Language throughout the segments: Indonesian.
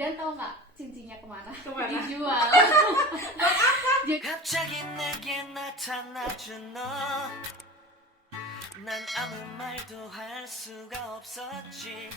Dan tau nggak cincinnya kemana? Kemana? Dijual. 갑자기 내게 나타나준 너 난 아무 말도 할 수가 없었지.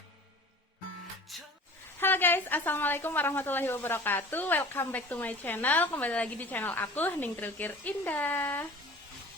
Halo guys, assalamualaikum warahmatullahi wabarakatuh. Welcome back to my channel. Kembali lagi di channel aku, Hening Trilkir Indah.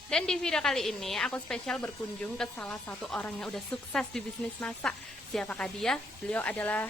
Dan di video kali ini aku spesial berkunjung ke salah satu orang yang udah sukses di bisnis masak. Siapakah dia? Beliau adalah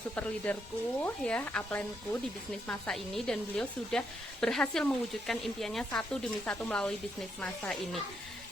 super leaderku ya, upline-ku di bisnis masak ini. Dan beliau sudah berhasil mewujudkan impiannya satu demi satu melalui bisnis masak ini.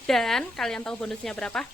Dan kalian tahu bonusnya berapa?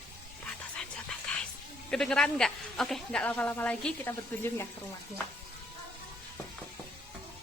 Ratusan juta guys. Kedengeran nggak? Oke, nggak lama-lama lagi kita berkunjung ya ke rumahnya.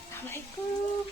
Assalamualaikum.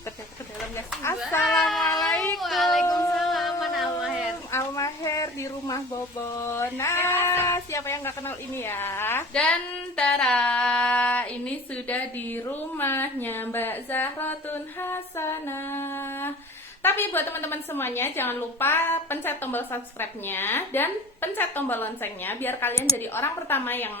Ke dalam guys. Assalamualaikum. Waalaikumsalam. Mana Almaher? Almaher di rumah Bobon. Nah, siapa yang nggak kenal ini ya? Dan tada, ini sudah di rumahnya Mbak Zahratun Hasanah. Tapi buat teman-teman semuanya, jangan lupa pencet tombol subscribe-nya dan pencet tombol loncengnya biar kalian jadi orang pertama yang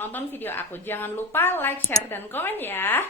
nonton video aku. Jangan lupa like, share, dan komen ya.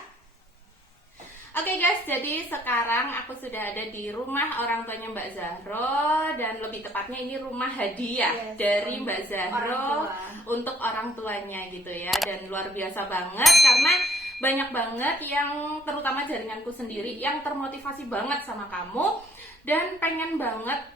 Oke guys, jadi sekarang aku sudah ada di rumah orang tuanya Mbak Zahro. Dan lebih tepatnya ini rumah hadiah dari Mbak Zahro untuk orang tuanya gitu ya. Dan luar biasa banget karena banyak banget yang terutama jaringanku sendiri yang termotivasi banget sama kamu. Dan pengen banget,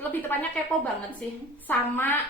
lebih tepatnya kepo banget sih sama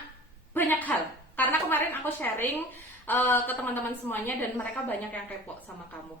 banyak hal. Karena kemarin aku sharing ke teman-teman semuanya dan mereka banyak yang kepo sama kamu.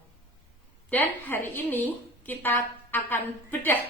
Dan hari ini kita akan bedah,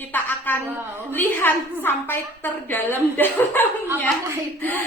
kita akan lihat sampai terdalam-dalamnya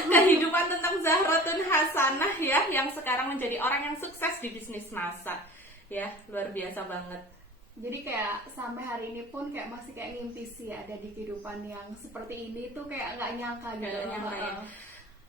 kehidupan tentang Zahratun Hasanah ya, yang sekarang menjadi orang yang sukses di bisnis masak. Ya, luar biasa banget. Jadi kayak sampai hari ini pun kayak masih kayak ngimpi sih ada di kehidupan yang seperti ini tuh kayak nggak nyangka gitu. Nggak nyangka ya.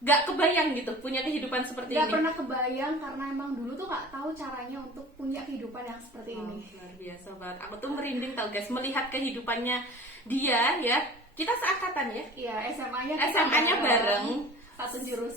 Gak kebayang gitu punya kehidupan seperti ini. Gak pernah kebayang karena emang dulu tuh gak tahu caranya untuk punya kehidupan yang seperti ini. Luar biasa banget. Aku tuh merinding tau guys melihat kehidupannya dia ya. Kita seangkatan ya. Iya, SMA-nya bareng.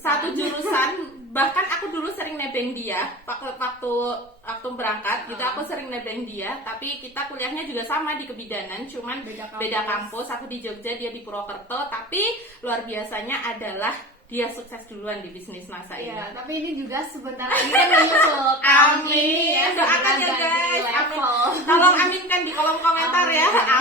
Satu jurusan. Bahkan aku dulu sering nebeng dia waktu berangkat gitu. Aku sering nebeng dia. Tapi kita kuliahnya juga sama di kebidanan, cuman beda kampus. Aku di Jogja, dia di Purwokerto. Tapi luar biasanya adalah dia sukses duluan di bisnis masak ini. Iya, tapi ini juga sebentar lagi kan menyusul. Amin. Ya, doakan ya guys. Amin. Tolong aminkan di kolom komentar ya.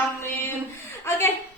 Amin. Oke,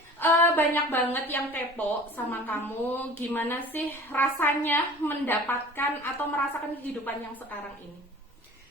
banyak banget yang kepo sama kamu. Gimana sih rasanya mendapatkan atau merasakan kehidupan yang sekarang ini?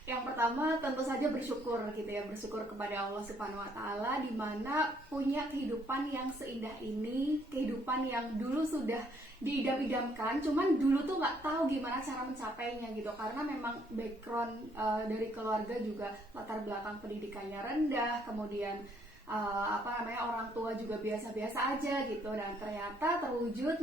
Yang pertama tentu saja bersyukur gitu ya, bersyukur kepada Allah Subhanahu wa taala di mana punya kehidupan yang seindah ini, kehidupan yang dulu sudah diidam-idamkan, cuman dulu tuh nggak tahu gimana cara mencapainya gitu karena memang background dari keluarga juga latar belakang pendidikannya rendah, kemudian orang tua juga biasa-biasa aja gitu dan ternyata terwujud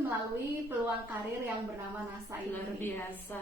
melalui peluang karir yang bernama NASA ini. Luar biasa.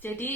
Jadi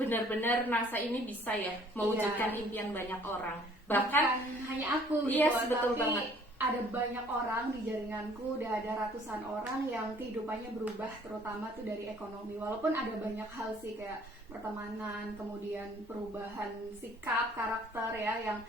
benar-benar NASA ini bisa ya mewujudkan impian banyak orang. Bahkan hanya aku gitu, yes, betul tapi banget. Ada banyak orang di jaringanku, udah ada ratusan orang yang kehidupannya berubah, terutama tuh dari ekonomi. Walaupun ada banyak hal sih kayak pertemanan, kemudian perubahan sikap, karakter ya,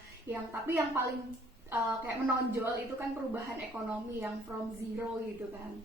tapi yang paling kayak menonjol itu kan perubahan ekonomi yang from zero gitu kan.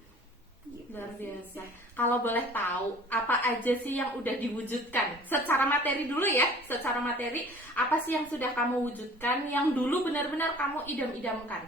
Gitu. Luar biasa. Kalau boleh tahu, apa aja sih yang udah diwujudkan? Secara materi dulu ya, secara materi, apa sih yang sudah kamu wujudkan yang dulu benar-benar kamu idam-idamkan?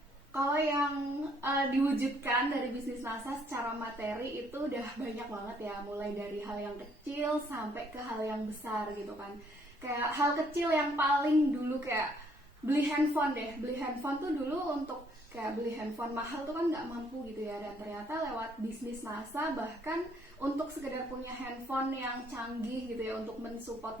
Kalau yang diwujudkan dari bisnis NASA secara materi itu udah banyak banget ya, mulai dari hal yang kecil sampai ke hal yang besar gitu kan. Kayak hal kecil yang paling dulu kayak beli handphone deh. Beli handphone tuh dulu untuk kayak beli handphone mahal tuh kan nggak mampu gitu ya, dan ternyata lewat bisnis NASA bahkan untuk sekedar punya handphone yang canggih gitu ya untuk mensupport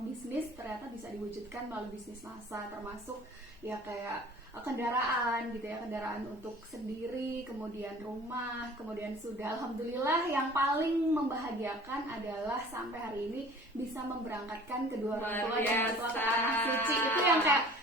bisnis ternyata bisa diwujudkan melalui bisnis NASA, termasuk ya kayak kendaraan gitu ya, kendaraan untuk sendiri, kemudian rumah, kemudian sudah alhamdulillah yang paling membahagiakan adalah sampai hari ini bisa memberangkatkan kedua orang tua dan ke tanah suci. Itu yang kayak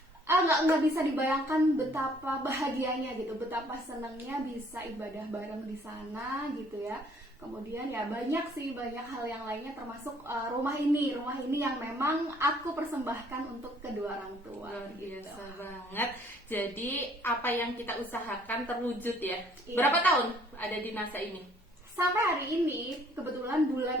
nggak bisa dibayangkan betapa bahagianya gitu, betapa senangnya bisa ibadah bareng di sana gitu ya. Kemudian ya banyak sih, banyak hal yang lainnya termasuk rumah ini yang memang aku persembahkan untuk kedua orang tua. Luar gitu. biasa banget. Jadi apa yang kita usahakan terwujud ya. Iya. Berapa tahun ada di NASA ini? Sampai hari ini, kebetulan bulan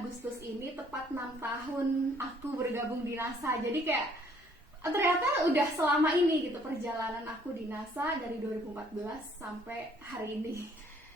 Agustus ini tepat 6 tahun aku bergabung di NASA. Jadi kayak ternyata udah selama ini gitu perjalanan aku di NASA dari 2014 sampai hari ini.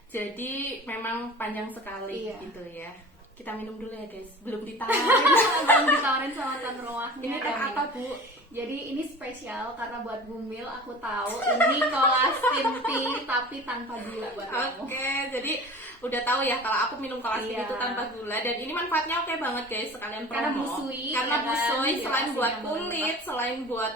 Jadi memang panjang sekali Iya. gitu ya. Kita minum dulu ya guys. Belum Belum ditawarin sama tuan rumahnya. Ini teh Kami. apa Bu? Jadi ini spesial karena buat Bumil, aku tahu ini Colastin tea tapi tanpa gula buat kamu. Oke, jadi udah tahu ya kalau aku minum Colastin Iya. itu tanpa gula, dan ini manfaatnya oke banget guys, sekalian promo. Karena busui, Karena ya kan? busui, selain Iya, buat asinya kulit, selain buat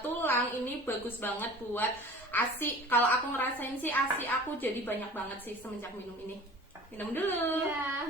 tulang, ini bagus banget buat ASI. Kalau aku ngerasain sih ASI aku jadi banyak banget sih semenjak minum ini. Minum dulu. Iya.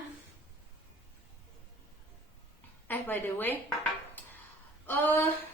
By the way,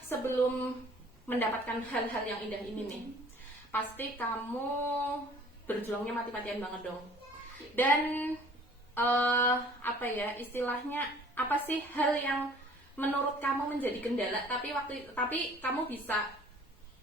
sebelum mendapatkan hal-hal yang indah ini nih, pasti kamu berjuangnya mati-matian banget dong. Dan apa ya istilahnya, apa sih hal yang menurut kamu menjadi kendala tapi kamu bisa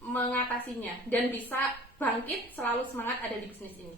mengatasinya dan bisa bangkit selalu semangat ada di bisnis ini?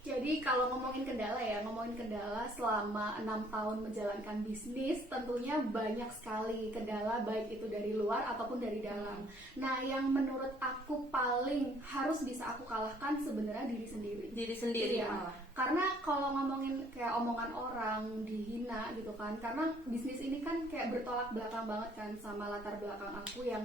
Jadi kalau ngomongin kendala selama 6 tahun menjalankan bisnis, tentunya banyak sekali kendala, baik itu dari luar ataupun dari dalam. Nah, yang menurut aku paling harus bisa aku kalahkan sebenarnya diri sendiri. Diri sendiri Iya. malah. Karena kalau ngomongin kayak omongan orang dihina gitu kan, karena bisnis ini kan kayak bertolak belakang banget kan sama latar belakang aku yang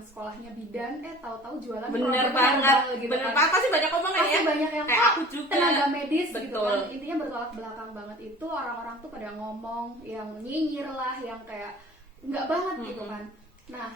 sekolahnya bidan, tahu-tahu jualan Bener produk banget, herbal gitu bener kan. banget. Pasti banyak omongan Pasti ya. banyak yang Kayak "Oh, aku juga. tenaga medis gitu Betul. kan." Intinya bertolak belakang banget itu, orang-orang tuh pada ngomong yang nyinyir lah, yang kayak nggak banget gitu kan. Nah,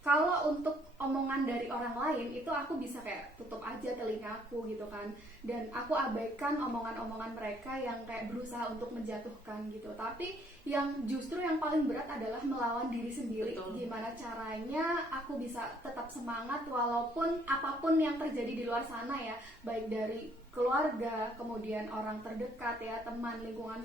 kalau untuk omongan dari orang lain itu aku bisa kayak tutup aja telinga aku gitu kan, dan aku abaikan omongan-omongan mereka yang kayak berusaha untuk menjatuhkan gitu. Tapi yang justru yang paling berat adalah melawan diri sendiri. Betul. Gimana caranya aku bisa tetap semangat walaupun apapun yang terjadi di luar sana ya, baik dari keluarga, kemudian orang terdekat ya, teman, lingkungan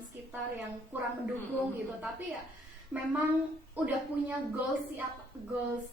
sekitar yang kurang mendukung gitu. Tapi ya memang udah punya goals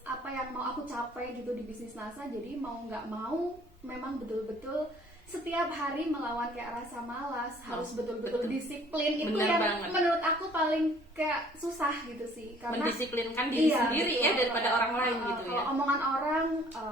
apa yang mau aku capai gitu di bisnis NASA. Jadi mau nggak mau memang betul-betul setiap hari melawan kayak rasa malas, harus betul-betul betul. disiplin. Itu Bener yang banget. menurut aku paling kayak susah gitu sih, karena Mendisiplinkan diri iya, sendiri betul. ya daripada orang lain gitu ya. Kalau omongan orang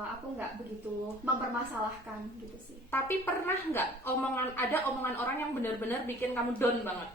aku nggak begitu mempermasalahkan gitu sih. Tapi pernah nggak ada omongan orang yang benar-benar bikin kamu down banget?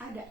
Ada.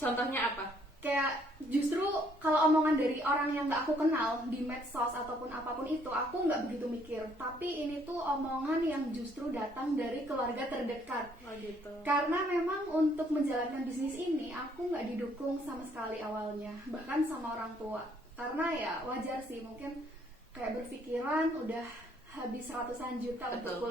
Contohnya apa? Kayak justru kalau omongan dari orang yang nggak aku kenal di medsos ataupun apapun itu, aku nggak begitu mikir. Tapi ini tuh omongan yang justru datang dari keluarga terdekat. Oh gitu. Karena memang untuk menjalankan bisnis ini aku nggak didukung sama sekali awalnya, bahkan sama orang tua. Karena ya wajar sih, mungkin kayak berpikiran udah habis ratusan juta untuk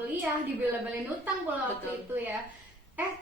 kuliah, dibela-belain utang pula waktu itu ya.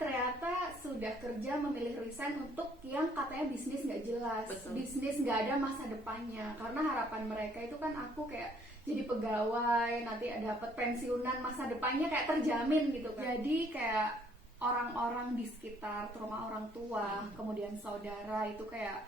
Ternyata sudah kerja memilih resign untuk yang katanya bisnis nggak jelas, bisnis nggak ada masa depannya. Karena harapan mereka itu kan aku kayak jadi pegawai, nanti dapat pensiunan, masa depannya kayak terjamin gitu kan. Jadi kayak orang-orang di sekitar rumah orang tua, kemudian saudara itu kayak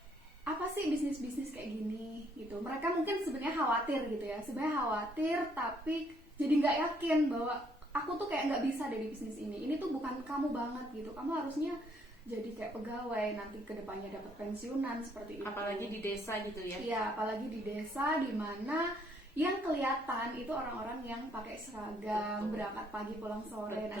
apa sih bisnis-bisnis kayak gini gitu. Mereka mungkin sebenarnya khawatir gitu ya, sebenarnya khawatir tapi jadi nggak yakin bahwa aku tuh kayak nggak bisa dari bisnis ini. Ini tuh bukan kamu banget gitu. Kamu harusnya jadi kayak pegawai, nanti kedepannya dapat pensiunan seperti itu. Apalagi di desa gitu ya. Iya, apalagi di desa di mana yang kelihatan itu orang-orang yang pakai seragam, berangkat pagi pulang sore. Nah,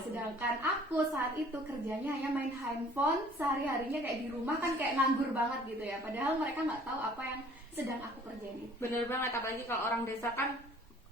sedangkan aku saat itu kerjanya hanya main handphone, sehari-harinya kayak di rumah kan kayak nganggur banget gitu ya. Padahal mereka nggak tahu apa yang sedang aku kerjain itu. Bener banget, apalagi kalau orang desa kan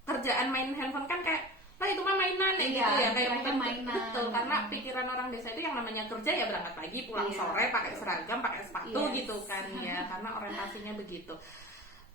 kerjaan main handphone kan kayak itu mah mainan gitu ya, kayak bukan mainan. Betul, karena pikiran orang desa itu yang namanya kerja ya berangkat pagi pulang sore pakai seragam, pakai sepatu gitu kan ya, karena orientasinya begitu.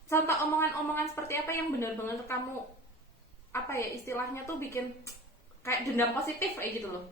Contoh omongan-omongan seperti apa yang benar-benar kamu apa ya istilahnya tuh bikin kayak dendam positif kayak gitu loh?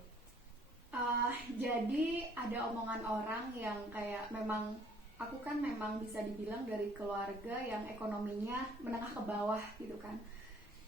Jadi ada omongan orang yang kayak memang aku kan memang bisa dibilang dari keluarga yang ekonominya menengah ke bawah gitu kan.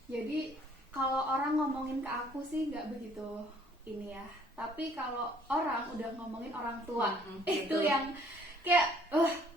Jadi kalau orang ngomongin ke aku sih nggak begitu ini ya, Tapi kalau orang udah ngomongin orang tua, itu betul. yang kayak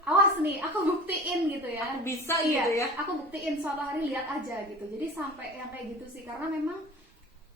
awas nih, aku buktiin gitu ya. Aku bisa Iya, gitu ya. aku buktiin suatu hari, lihat aja gitu. Jadi sampai yang kayak gitu sih, karena memang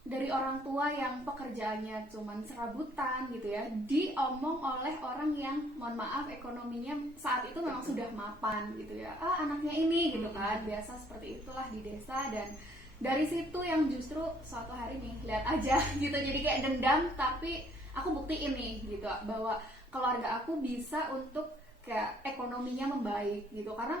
dari orang tua yang pekerjaannya cuman serabutan gitu ya, diomong oleh orang yang mohon maaf ekonominya saat itu memang sudah mapan gitu ya, anaknya ini gitu kan, biasa seperti itulah di desa. Dan dari situ yang justru suatu hari nih lihat aja gitu, jadi kayak dendam tapi aku buktiin nih gitu bahwa keluarga aku bisa untuk kayak ekonominya membaik gitu, karena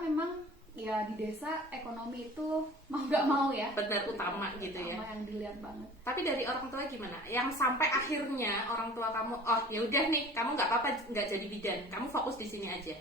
memang ya di desa ekonomi itu mau nggak mau ya benar utama gitu ya. utama yang dilihat banget. Tapi dari orang tua gimana? Yang sampai akhirnya orang tua kamu, oh ya udah nih, kamu nggak apa-apa nggak jadi bidan, kamu fokus di sini aja.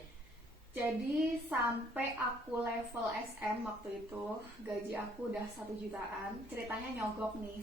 Jadi sampai aku level SM waktu itu gaji aku udah 1 jutaan. Ceritanya nyogok nih.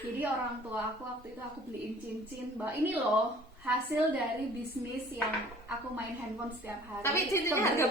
Jadi orang tua aku waktu itu aku beliin cincin, Mbak. Ini loh hasil dari bisnis yang aku main handphone setiap hari. Tapi cincinnya harga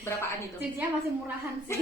berapaan itu? Cincinnya masih murahan sih.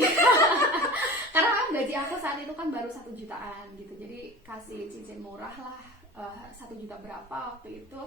Karena kan gaji aku saat itu kan baru 1 jutaan gitu. Jadi kasih cincin murah lah. 1 juta berapa waktu itu.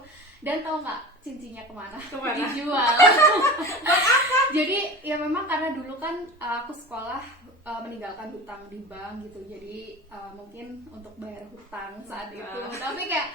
Dan tahu nggak cincinnya kemana? Dijual. Jadi ya memang karena dulu kan aku sekolah meninggalkan hutang di bank gitu. Jadi mungkin untuk bayar hutang saat itu. Tapi kayak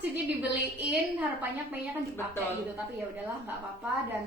cincin dibeliin, harapannya pengennya kan dipakai. Betul. Gitu. Tapi ya udahlah nggak apa-apa. Dan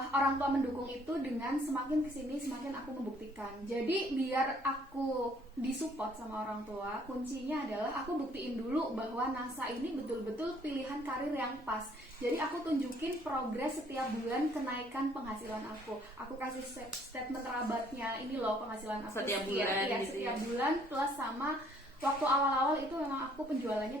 orang tua mendukung itu dengan semakin kesini semakin aku membuktikan. Jadi biar aku disupport sama orang tua, kuncinya adalah aku buktiin dulu bahwa NASA ini betul-betul pilihan karir yang pas. Jadi aku tunjukin progres setiap bulan kenaikan penghasilan aku. Aku kasih statement rabatnya, ini loh penghasilan aku Setiap bulan gitu setiap ya. bulan, plus sama waktu awal-awal itu memang aku penjualannya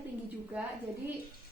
tinggi juga. Jadi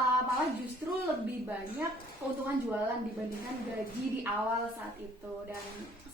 malah justru lebih banyak keuntungan jualan dibandingkan gaji di awal saat itu. Dan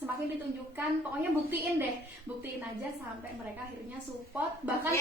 semakin ditunjukkan, pokoknya buktiin aja sampai mereka akhirnya support. Bahkan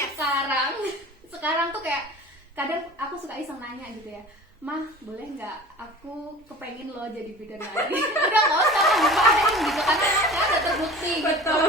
sekarang tuh kayak kadang aku suka iseng nanya gitu ya, Mah boleh nggak aku kepengen lo jadi bidan lagi. Udah nggak usah ngapain gitu, karena saya udah terbukti. Betul.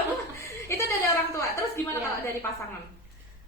Itu dari orang tua. Terus gimana Iya. kalau dari pasangan?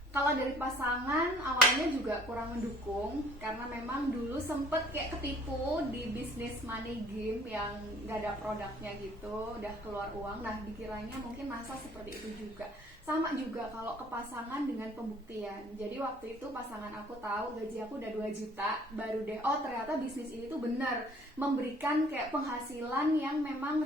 Kalau dari pasangan awalnya juga kurang mendukung, karena memang dulu sempet kayak ketipu di bisnis money game yang gak ada produknya gitu, udah keluar uang. Nah dikiranya mungkin NASA seperti itu juga. Sama juga kalau ke pasangan dengan pembuktian. Jadi waktu itu pasangan aku tahu gaji aku udah 2 juta, baru deh oh ternyata bisnis ini tuh benar memberikan kayak penghasilan yang memang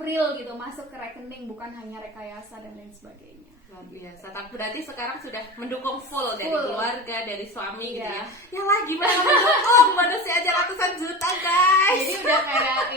real gitu, masuk ke rekening, bukan hanya rekayasa dan lain sebagainya. Luar biasa. Tapi berarti sekarang sudah mendukung full dari Full. keluarga, dari suami gitu Iya. ya. Ya lah gimana mendukung? Manusia aja ratusan juta guys. Jadi udah kayak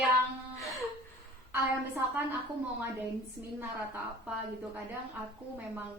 yang misalkan aku mau ngadain seminar atau apa gitu, kadang aku memang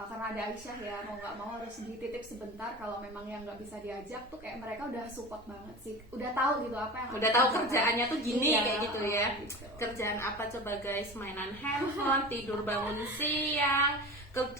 karena ada Aisyah ya, mau nggak mau harus dititip sebentar. Kalau memang yang nggak bisa diajak tuh kayak mereka udah support banget sih, udah tahu gitu apa yang Udah aku tahu kerjakan. kerjaannya tuh gini Iya, kayak gitu ya. gitu. Kerjaan apa coba guys? Mainan handphone, tidur bangun siang,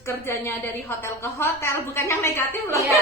kerjanya dari hotel ke hotel, bukan yang negatif loh. Iya.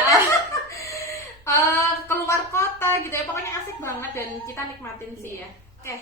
Keluar kota gitu ya, pokoknya asik banget dan kita nikmatin sih ya. Oke,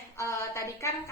tadi kan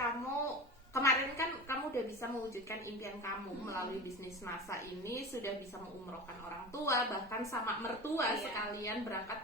kemarin kan kamu udah bisa mewujudkan impian kamu melalui bisnis NASA ini, sudah bisa mengumrohkan orang tua, bahkan sama mertua Iya. sekalian berangkat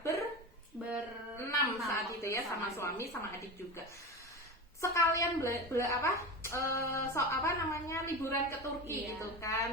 Berenam saat itu ya, sama adik. suami sama adik juga. Sekalian liburan ke Turki Iya. gitu kan,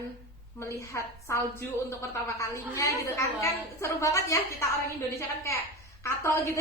melihat salju untuk pertama kalinya gitu Seru kan. Kan banget. seru banget ya, kita orang Indonesia kan kayak katro gitu.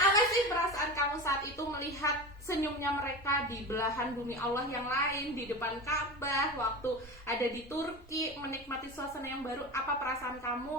Apa sih perasaan kamu saat itu melihat senyumnya mereka di belahan bumi Allah yang lain, di depan Ka'bah, waktu ada di Turki menikmati suasana yang baru? Apa perasaan kamu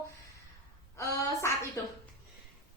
saat itu?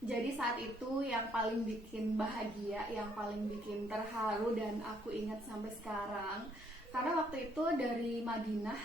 Jadi saat itu yang paling bikin bahagia, yang paling bikin terharu dan aku ingat sampai sekarang, karena waktu itu dari Madinah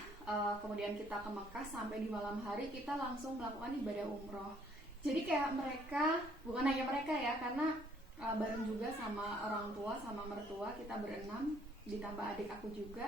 kemudian kita ke Mekah, sampai di malam hari kita langsung melakukan ibadah umroh. Jadi kayak mereka, bukan hanya mereka ya, karena bareng juga sama orang tua, sama mertua, kita berenam, ditambah adik aku juga.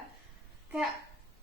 Kayak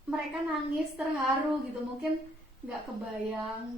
mereka nangis terharu gitu, mungkin nggak kebayang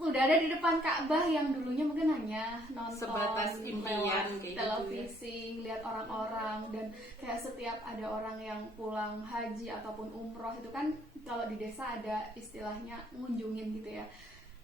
udah ada di depan Ka'bah yang dulunya mungkin hanya nonton Sebatas impian lewat kayak gitu televisi, lihat dilihat orang-orang. Dan kayak setiap ada orang yang pulang haji ataupun umroh itu kan kalau di desa ada istilahnya ngunjungin gitu ya,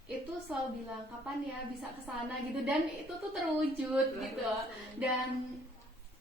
itu selalu bilang kapan ya bisa kesana gitu, dan itu tuh terwujud gitu. Dan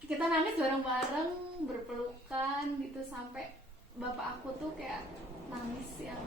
kita nangis bareng-bareng, berpelukan gitu, sampai bapak aku tuh kayak nangis yang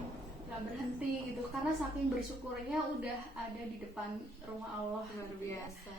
gak berhenti gitu, karena saking bersyukurnya udah ada di depan rumah Allah. Luar biasa.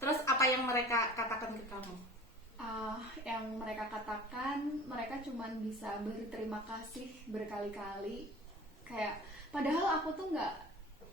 Terus apa yang mereka katakan ke kamu? Yang mereka katakan, mereka cuman bisa berterima kasih berkali-kali. Kayak padahal aku tuh nggak,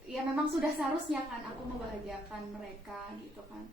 ya memang sudah seharusnya kan aku membahagiakan mereka gitu kan.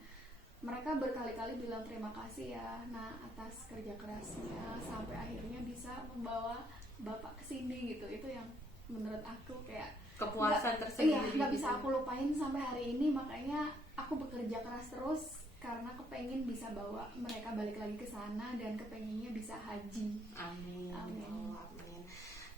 Mereka berkali-kali bilang terima kasih ya nah atas kerja kerasnya sampai akhirnya bisa membawa bapak ke sini gitu. Itu yang menurut aku kayak Kepuasan tersendiri. Iya, nggak bisa aku lupain sampai hari ini. Makanya aku bekerja keras terus karena kepengen bisa bawa mereka balik lagi ke sana dan kepengennya bisa haji. Amin. Amin. Amin.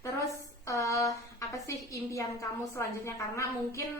Terus apa sih impian kamu selanjutnya, karena mungkin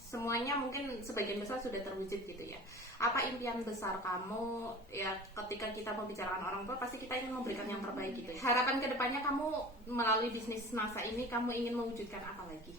semuanya mungkin sebagian besar sudah terwujud gitu ya. Apa impian besar kamu ya, ketika kita membicarakan orang tua pasti kita ingin memberikan yang terbaik gitu ya. Harapan kedepannya kamu melalui bisnis NASA ini kamu ingin mewujudkan apa lagi?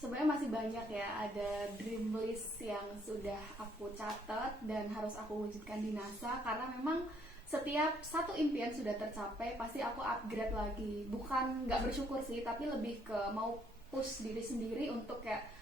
Sebenarnya masih banyak ya, ada dream list yang sudah aku catat dan harus aku wujudkan di NASA. Karena memang setiap satu impian sudah tercapai pasti aku upgrade lagi. Bukan nggak bersyukur sih, tapi lebih ke mau push diri sendiri untuk kayak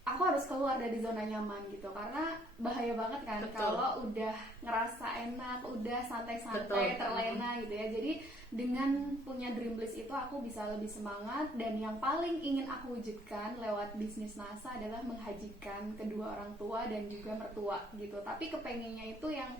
aku harus keluar dari zona nyaman gitu. Karena bahaya banget kan kalau udah ngerasa enak, udah santai-santai, terlena gitu ya. Jadi dengan punya dream list itu aku bisa lebih semangat. Dan yang paling ingin aku wujudkan lewat bisnis NASA adalah menghajikan kedua orang tua dan juga mertua gitu. Tapi kepengennya itu yang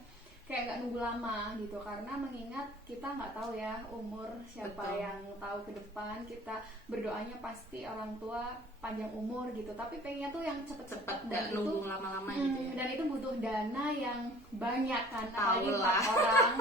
kayak nggak nunggu lama gitu, karena mengingat kita nggak tahu ya umur siapa yang tahu ke depan. Kita berdoanya pasti orang tua panjang umur gitu, tapi pengennya tuh yang cepet-cepet dan itu nunggu lama-lama gitu ya. Dan itu butuh dana yang banyak kan, apalagi Tahu lah. 4 orang.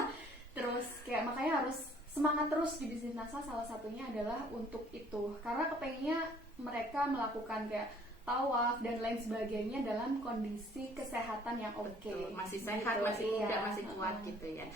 Terus kayak makanya harus semangat terus di bisnis NASA, salah satunya adalah untuk itu, karena kepengennya mereka melakukan kayak tawaf dan lain sebagainya dalam kondisi kesehatan yang oke. Masih sehat, Gitu, masih muda, iya. masih kuat gitu ya.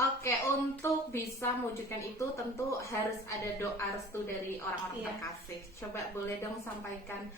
Oke, untuk bisa mewujudkan itu tentu harus ada doa restu dari orang-orang Iya. terkasih. Coba boleh dong sampaikan.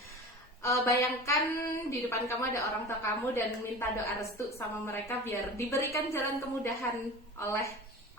Bayangkan di depan kamu ada orang tua kamu dan minta doa restu sama mereka biar diberikan jalan kemudahan oleh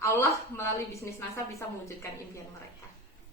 Allah melalui bisnis NASA bisa mewujudkan impian mereka.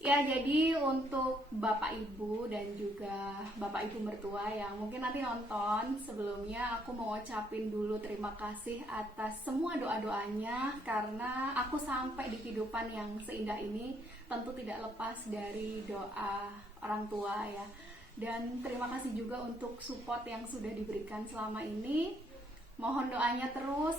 Ya, jadi untuk Bapak Ibu dan juga Bapak Ibu mertua yang mungkin nanti nonton, sebelumnya aku mau ucapin dulu terima kasih atas semua doa-doanya, karena aku sampai di kehidupan yang seindah ini tentu tidak lepas dari doa orang tua ya. Dan terima kasih juga untuk support yang sudah diberikan selama ini. Mohon doanya terus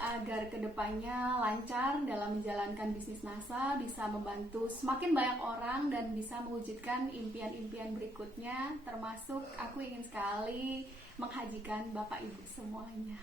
agar kedepannya lancar dalam menjalankan bisnis NASA, bisa membantu semakin banyak orang dan bisa mewujudkan impian-impian berikutnya, termasuk aku ingin sekali menghajikan Bapak Ibu semuanya.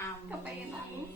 Amin. Kepengen nangis.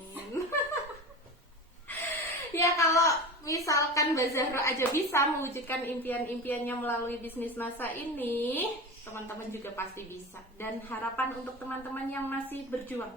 Ya, kalau misalkan Mbak Zahro aja bisa mewujudkan impian-impiannya melalui bisnis NASA ini, teman-teman juga pasti bisa. Dan harapan untuk teman-teman yang masih berjuang,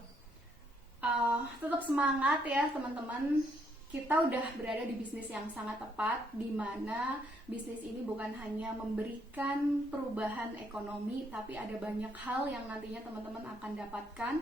tetap semangat ya teman-teman. Kita udah berada di bisnis yang sangat tepat, di mana bisnis ini bukan hanya memberikan perubahan ekonomi, tapi ada banyak hal yang nantinya teman-teman akan dapatkan,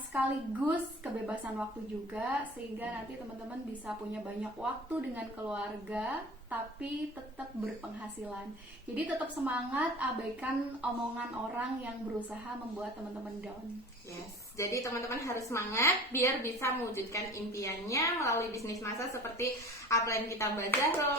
sekaligus kebebasan waktu juga, sehingga nanti teman-teman bisa punya banyak waktu dengan keluarga tapi tetap berpenghasilan. Jadi tetap semangat, abaikan omongan orang yang berusaha membuat teman-teman down. yes. Jadi teman-teman harus semangat biar bisa mewujudkan impiannya melalui bisnis NASA seperti apa yang kita Mbak Zahro.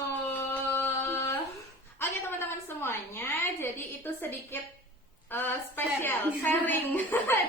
Oke teman-teman semuanya, jadi itu sedikit spesial sharing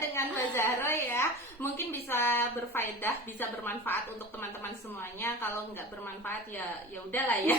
dengan Mbak Zahro ya. Mungkin bisa berfaedah, bisa bermanfaat untuk teman-teman semuanya. Kalau nggak bermanfaat ya udahlah ya.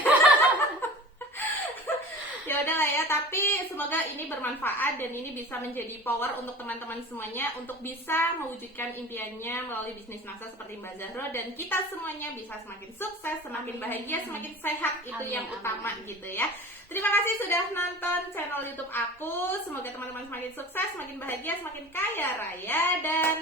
Ya udahlah ya, tapi semoga ini bermanfaat dan ini bisa menjadi power untuk teman-teman semuanya untuk bisa mewujudkan impiannya melalui bisnis NASA seperti Mbak Zahro, dan kita semuanya bisa semakin sukses, semakin bahagia, semakin sehat. Itu yang utama gitu ya. Terima kasih sudah nonton channel YouTube aku. Semoga teman-teman semakin sukses, semakin bahagia, semakin kaya raya, dan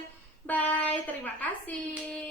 Bye, terima kasih.